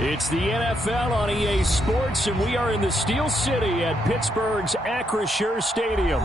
It's the NFL on EA Sports, and we are in the Steel City at Pittsburgh's Acrisure Stadium.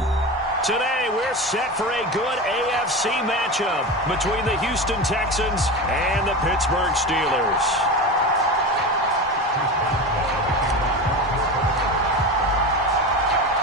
Today, we're set for a good AFC matchup between the Houston Texans and the Pittsburgh Steelers.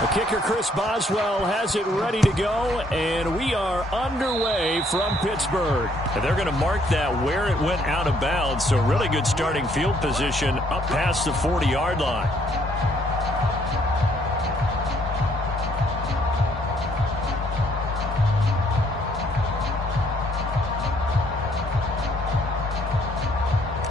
The kicker, Chris Boswell, has it ready to go, and we are underway from Pittsburgh. And they're going to mark that where it went out of bounds, so really good starting field position up past the 40-yard line.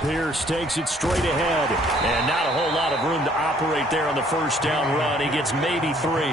Pierce takes it straight ahead, and not a whole lot of room to operate there on the first down run. He gets maybe 3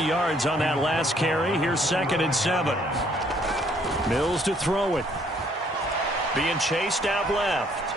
yards on that last carry. Here's 2nd and 7. Mills to throw it. Being chased out left.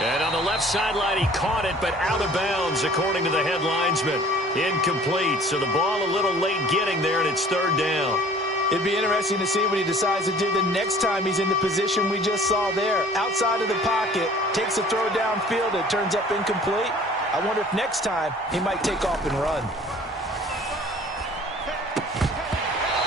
And on the left sideline, he caught it, but out of bounds, according to the head linesman. Incomplete, so the ball a little late getting there, and it's 3rd down. It'd be interesting to see what he decides to do the next time he's in the position we just saw there. Outside of the pocket, takes a throw downfield, it turns up incomplete. I wonder if next time he might take off and run.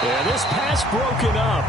Yeah, this pass broken up.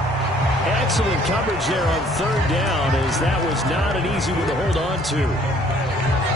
Excellent coverage there on 3rd down, as that was not an easy one to hold on to.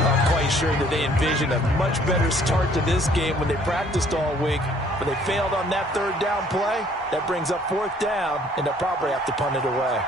I'm quite sure that they envisioned a much better start to this game when they practiced all week, but they failed on that 3rd down play. That brings up 4th down, and they'll probably have to punt it away.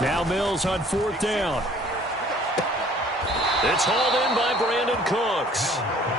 Now Mills on 4th down. It's hauled in by Brandon Cooks.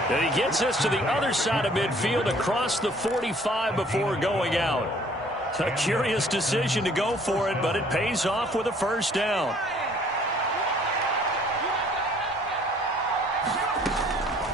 And he gets us to the other side of midfield across the 45 before going out. A curious decision to go for it, but it pays off with a 1st down.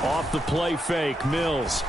Off the play fake, Mills.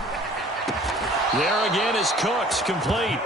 There again is Cooks, complete.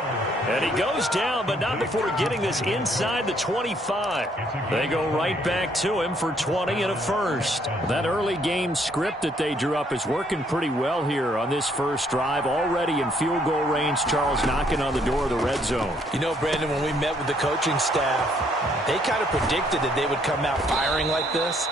And he goes down, but not before getting this inside the 25. They go right back to him for 20 and a 1st. That early game script that they drew up is working pretty well here on this first drive. Already in field goal range, Charles knocking on the door of the red zone. You know, Brandon, when we met with the coaching staff, they kind of predicted that they would come out firing like this.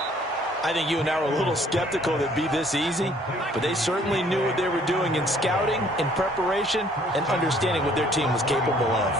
I think you and I were a little skeptical that it'd be this easy, but they certainly knew what they were doing in scouting, in preparation, and understanding what their team was capable of.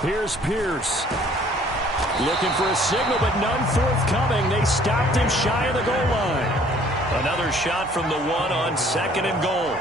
Here's Pierce. Looking for a signal, but none forthcoming. They stopped him shy of the goal line. Another shot from the 1 on 2nd and goal.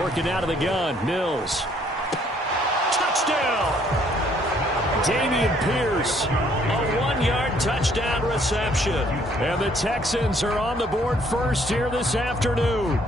Working out of the gun, Mills. Touchdown! Dameon Pierce, a 1-yard touchdown reception. And the Texans are on the board first here this afternoon.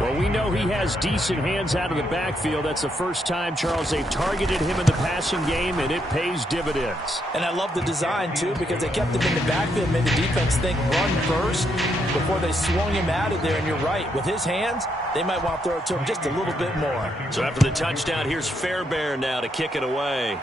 Well, we know he has decent hands out of the backfield. That's the first time, Charles, they've targeted him in the passing game, and it pays dividends. And I love the design, too, because they kept him in the backfield, made the defense think run first before they swung him out of there. And you're right, with his hands, they might want to throw it to him just a little bit more. So after the touchdown, here's Fairbairn now to kick it away.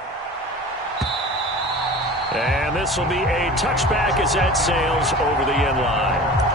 And this will be a touchback as that sails over the end line.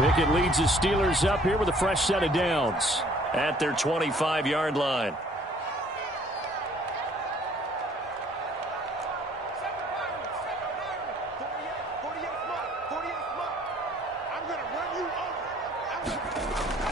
Pickett leads the Steelers up here with a fresh set of downs at their 25-yard line.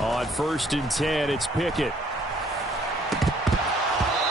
On 1st and 10, it's Pickett.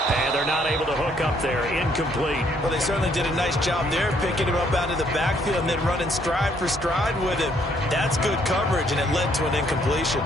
And they're not able to hook up there. Incomplete. Well, they certainly did a nice job there, picking him up out of the backfield and then running stride for stride with him. That's good coverage, and it led to an incompletion.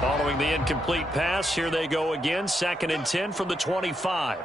Following the incomplete pass, here they go again. 2nd and 10 from the 25.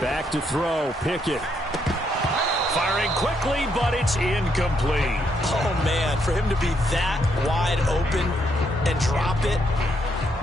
Back to throw, Pickett. Firing quickly, but it's incomplete. Oh, man, for him to be that wide open and drop it,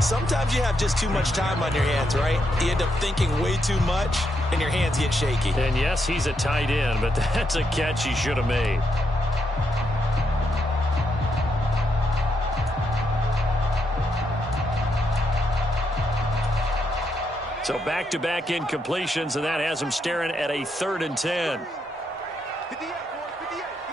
Sometimes you have just too much time on your hands, right? You end up thinking way too much, and your hands get shaky. And yes, he's a tight end, but that's a catch he should have made. So back-to-back incompletions, and that has him staring at a 3rd and 10.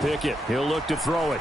Pickett, he'll look to throw it.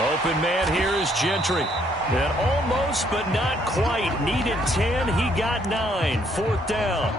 Open man here is Gentry. And almost, but not quite. Needed 10, he got 9. 4th down.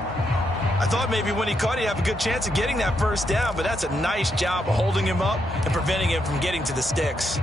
I thought maybe when he caught it, he'd have a good chance of getting that 1st down, but that's a nice job of holding him up and preventing him from getting to the sticks.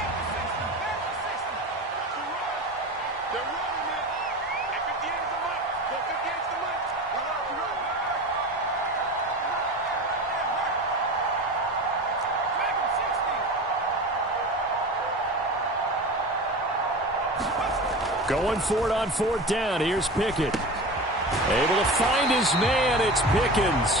Going for it on 4th down. Here's Pickett. Able to find his man. It's Pickens.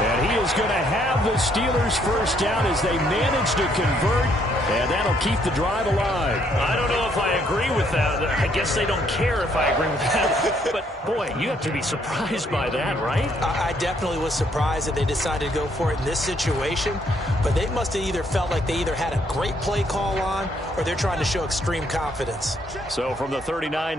And he is going to have the Steelers' 1st down as they manage to convert. And that'll keep the drive alive. I don't know if I agree with that. I guess they don't care if I agree with that. But, boy, you have to be surprised by that, right? I definitely was surprised that they decided to go for it in this situation. But they must have either felt like they either had a great play call on or they're trying to show extreme confidence. So from the 39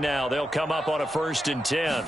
now, they'll come up on a 1st and 10.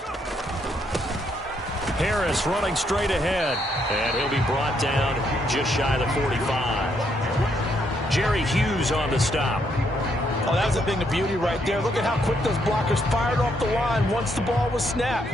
Harris running straight ahead. And he'll be brought down just shy of the 45. Jerry Hughes on the stop. Oh, that was a thing of beauty right there. Look at how quick those blockers fired off the line once the ball was snapped.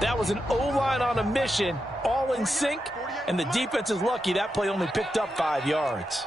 That was an O-line on a mission, all in sync, and the defense is lucky that play only picked up 5 yards.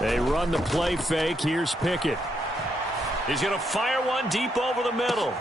They run the play fake. Here's Pickett. He's going to fire one deep over the middle.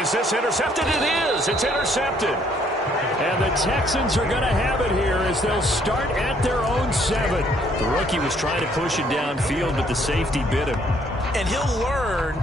Is this intercepted? It is. It's intercepted. And the Texans are going to have it here as they'll start at their own 7. The rookie was trying to push it downfield, but the safety bit him. And he'll learn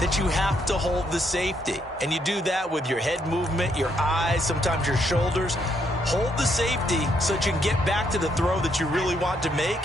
that you have to hold the safety. And you do that with your head movement, your eyes, sometimes your shoulders. Hold the safety so that you can get back to the throw that you really want to make.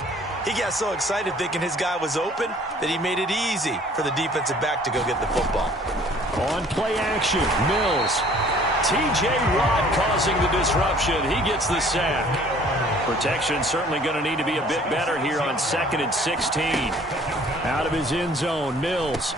He got so excited thinking his guy was open that he made it easy for the defensive back to go get the football. On play action, Mills. T.J. Watt causing the disruption. He gets the sack. Protection certainly going to need to be a bit better here on 2nd and 16. Out of his end zone, Mills.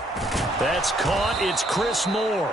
That's caught. It's Chris Moore.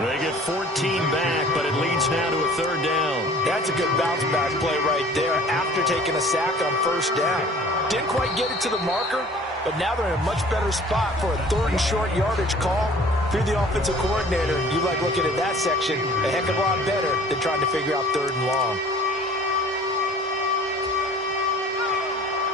They get 14 back, but it leads now to a 3rd down. That's a good bounce-back play right there after taking a sack on 1st down. Didn't quite get it to the marker, but now they're in a much better spot for a 3rd and short yardage call. Through the offensive coordinator, you like looking at that section a heck of a lot better than trying to figure out 3rd and long.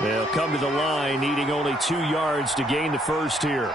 They'll come to the line, needing only 2 yards to gain the 1st here.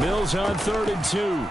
Mills on 3rd and 2.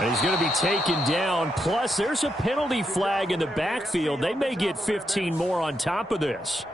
And he's going to be taken down. Plus, there's a penalty flag in the backfield. They may get 15 more on top of this.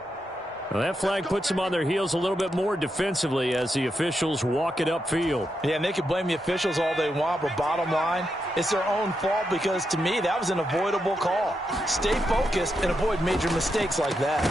Well, that flag puts them on their heels a little bit more defensively as the officials walk it upfield. Yeah, and they can blame the officials all they want, but bottom line, it's their own fault because, to me, that was an avoidable call. Stay focused and avoid major mistakes like that.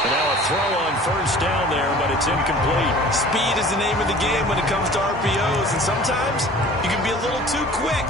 And now a throw on 1st down there, but it's incomplete. Speed is the name of the game when it comes to RPOs, and sometimes you can be a little too quick,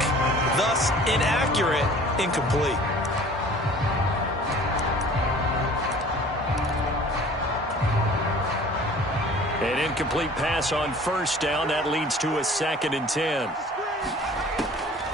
thus inaccurate, incomplete. An incomplete pass on 1st down. That leads to a 2nd and 10.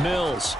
Mills.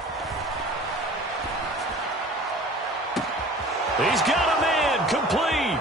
He's got a man. Complete.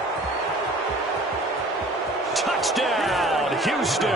Touchdown, Houston.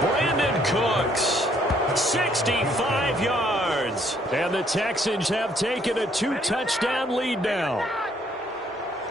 Brandon Cooks, 65 yards. And the Texans have taken a 2-touchdown lead now.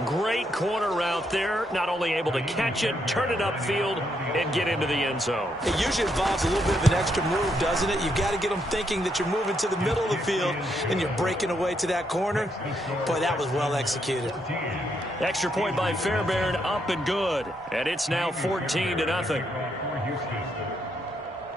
Great corner route there. Not only able to catch it, turn it upfield, and get into the end zone. It usually involves a little bit of an extra move, doesn't it? You've got to get them thinking that you're moving to the middle of the field and you're breaking away to that corner. Boy, that was well executed. Extra point by Fairbairn, up and good. And it's now 14-0.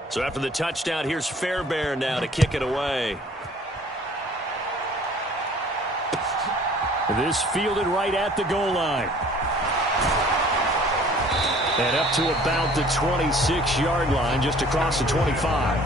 So after the touchdown, here's Fairbairn now to kick it away. This fielded right at the goal line. And up to about the 26-yard line, just across the 25.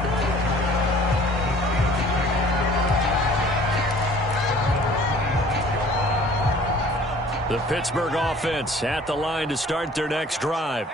The Pittsburgh offense at the line to start their next drive.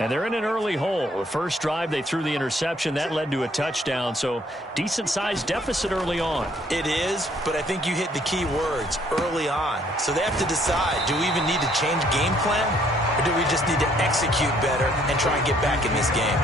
And they're in an early hole. The first drive, they threw the interception. That led to a touchdown, so decent-sized deficit early on. It is, but I think you hit the key words, early on. So they have to decide, do we even need to change game plan, or do we just need to execute better and try and get back in this game?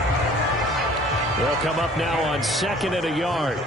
They'll come up now on 2nd and a yard.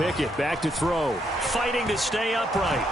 Pickett back to throw. Fighting to stay upright.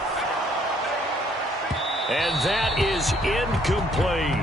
And that is incomplete.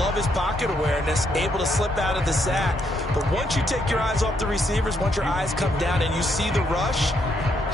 Love his pocket awareness, able to slip out of the sack. But once you take your eyes off the receivers, once your eyes come down and you see the rush,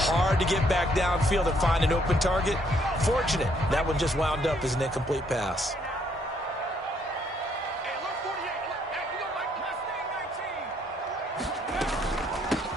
hard to get back downfield and find an open target. Fortunate, that one just wound up as an incomplete pass.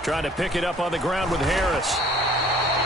Trying to pick it up on the ground with Harris.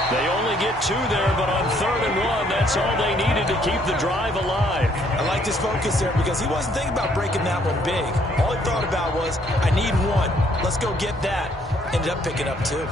They only get 2 there, but on 3rd and 1, that's all they needed to keep the drive alive. I like his focus there because he wasn't thinking about breaking that one big. All he thought about was, I need 1. Let's go get that. Ended up picking up 2.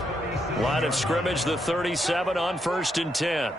Line of scrimmage, the 37 on 1st and 10.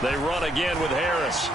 They run again with Harris.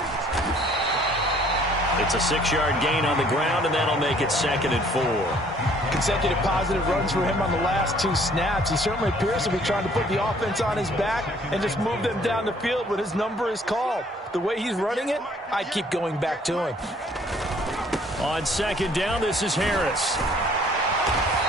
It's a 6-yard gain on the ground, and that'll make it 2nd and 4. Consecutive positive runs for him on the last 2 snaps. He certainly appears to be trying to put the offense on his back and just move them down the field when his number is called. The way he's running it, I'd keep going back to him. On 2nd down, this is Harris.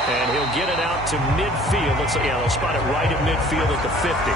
And he'll get it out to midfield. Looks like, yeah, they'll spot it right at midfield at the 50.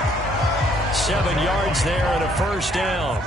7 yards there and a 1st down.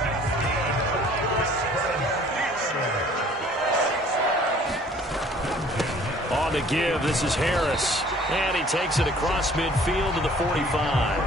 On the give, this is Harris. And he takes it across midfield to the 45.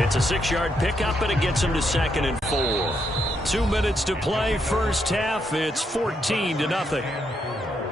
It's a 6-yard pickup, and it gets him to 2nd and 4. 2 minutes to play, first half. It's 14-0.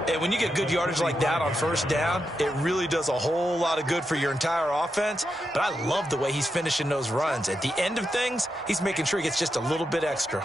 And when you get good yardage like that on 1st down, it really does a whole lot of good for your entire offense. But I love the way he's finishing those runs. At the end of things, he's making sure he gets just a little bit extra.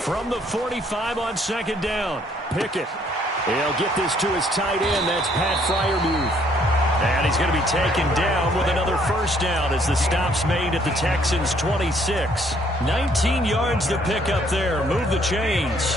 From the 45 on 2nd down, Pickett. He'll get this to his tight end. That's Pat Freiermuth. And he's going to be taken down with another 1st down as the stop's made at the Texans' 26. 19 yards to pick up there. Move the chains.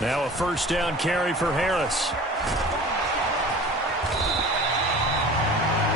Now a 1st down carry for Harris.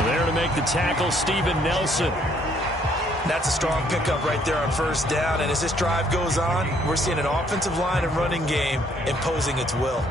There to make the tackle, Steven Nelson. That's a strong pickup right there on 1st down. And as this drive goes on, we're seeing an offensive line and running game imposing its will.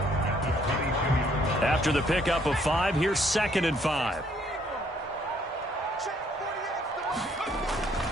After the pickup of 5, here's 2nd and 5.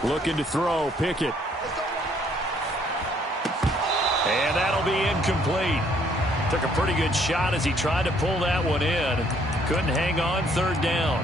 Looking to throw, Pickett. And that'll be incomplete. Took a pretty good shot as he tried to pull that one in. Couldn't hang on, 3rd down.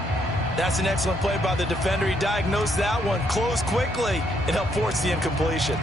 That's an excellent play by the defender. He diagnosed that one, closed quickly, and helped force the incompletion.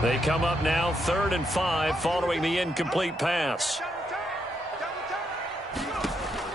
They come up now 3rd and 5 following the incomplete pass.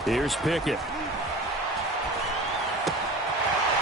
Here's Pickett.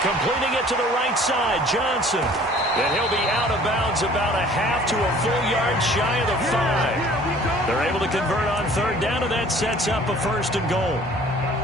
Completing it to the right side, Johnson. And he'll be out of bounds about a half to a full yard shy of the 5. They're able to convert on 3rd down, and that sets up a 1st and goal.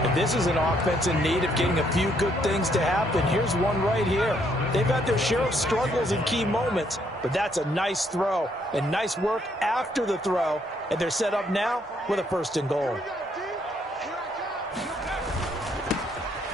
And this is an offense in need of getting a few good things to happen. Here's one right here. They've had their share of struggles in key moments, but that's a nice throw and nice work after the throw, and they're set up now with a 1st and goal.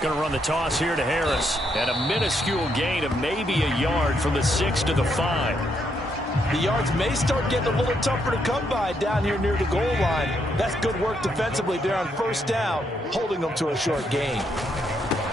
Going to run the toss here to Harris, and a minuscule gain of maybe a yard from the 6 to the 5. The yards may start getting a little tougher to come by down here near the goal line. That's good work defensively there on 1st down, holding them to a short gain.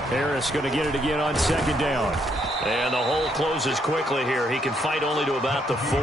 Harris going to get it again on 2nd down. And the hole closes quickly here. He can fight only to about the 4.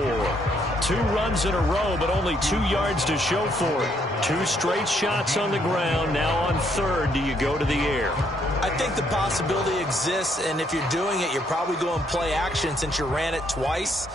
2 runs in a row, but only 2 yards to show for it. 2 straight shots on the ground. Now on 3rd, do you go to the air? I think the possibility exists, and if you're doing it, you're probably going play action since you ran it twice.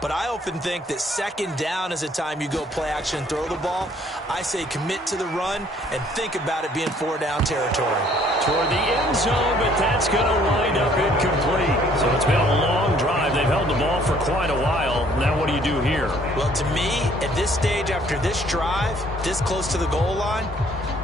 But I often think that 2nd down is a time you go play action and throw the ball. I say commit to the run and think about it being 4-down territory. Toward the end zone, but that's going to wind up incomplete. So it's been a long drive. They've held the ball for quite a while. Now what do you do here? Well, to me, at this stage after this drive, this close to the goal line,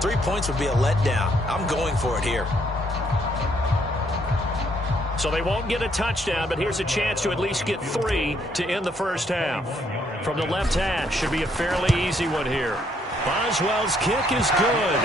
3 points would be a letdown. I'm going for it here. So they won't get a touchdown, but here's a chance to at least get 3 to end the 1st half. From the left hash, should be a fairly easy one here. Boswell's kick is good.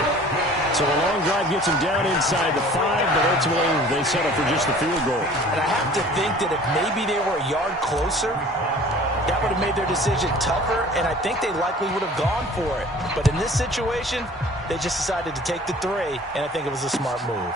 So a long drive gets him down inside the 5, but ultimately they settle for just the field goal. And I have to think that if maybe they were a yard closer, that would have made their decision tougher, and I think they likely would have gone for it. But in this situation, they just decided to take the 3, and I think it was a smart move.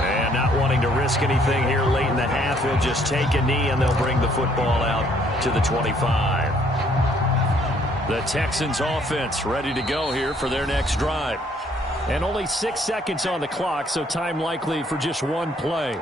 And not wanting to risk anything here late in the half, he'll just take a knee and they'll bring the football out to the 25. The Texans offense ready to go here for their next drive. And only 6 seconds on the clock, so time likely for just 1 play.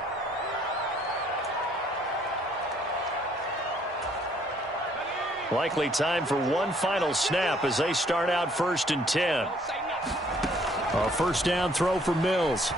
Likely time for 1 final snap as they start out 1st and 10. A 1st down throw for Mills.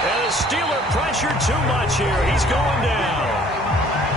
And the Steeler pressured too much here. He's going down.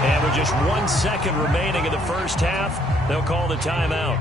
And with just 1 second remaining in the 1st half, they'll call the timeout.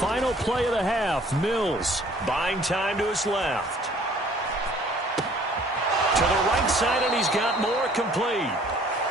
Final play of the half. Mills buying time to his left. To the right side, and he's got more complete.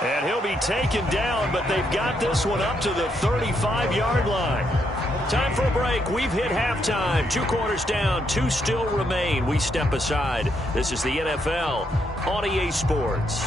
And he'll be taken down, but they've got this one up to the 35-yard line. Time for a break. We've hit halftime. 2 quarters down. 2 still remain. We step aside. This is the NFL on EA Sports.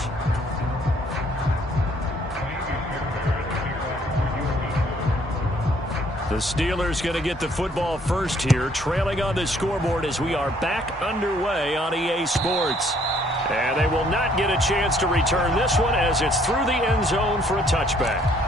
The Steelers going to get the football first here, trailing on the scoreboard as we are back underway on EA Sports. And they will not get a chance to return this one as it's through the end zone for a touchback.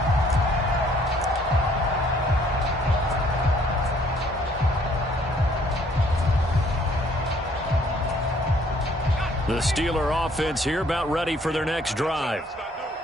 The Steeler offense here about ready for their next drive.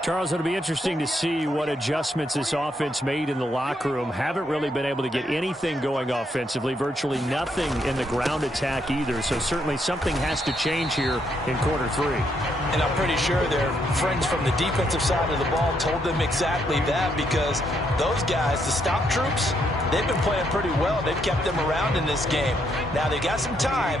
Charles, it'll be interesting to see what adjustments this offense made in the locker room. Haven't really been able to get anything going offensively, virtually nothing in the ground attack either. So certainly something has to change here in quarter 3. And I'm pretty sure their friends from the defensive side of the ball told them exactly that, because those guys, the stop troops, they've been playing pretty well. They've kept them around in this game. Now they got some time.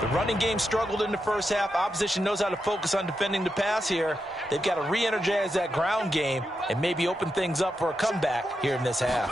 The running game struggled in the 1st half. Opposition knows how to focus on defending the pass here. They've got to re-energize that ground game and maybe open things up for a comeback here in this half.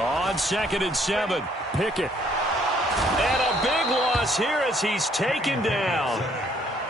On 2nd and 7, Pickett. And a big loss here as he's taken down.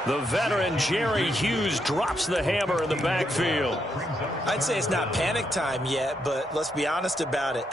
The veteran Jerry Hughes drops the hammer in the backfield. I'd say it's not panic time yet, but let's be honest about it.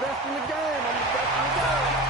best in the game. I'm the best in the game.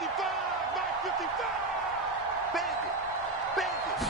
Mike 55! Bandit! Bandit!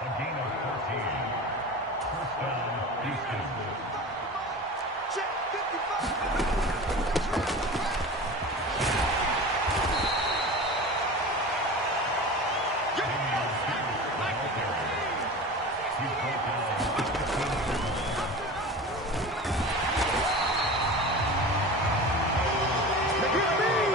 A gain of 14. First down, Houston. Check 55!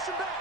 Push him back.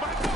Mike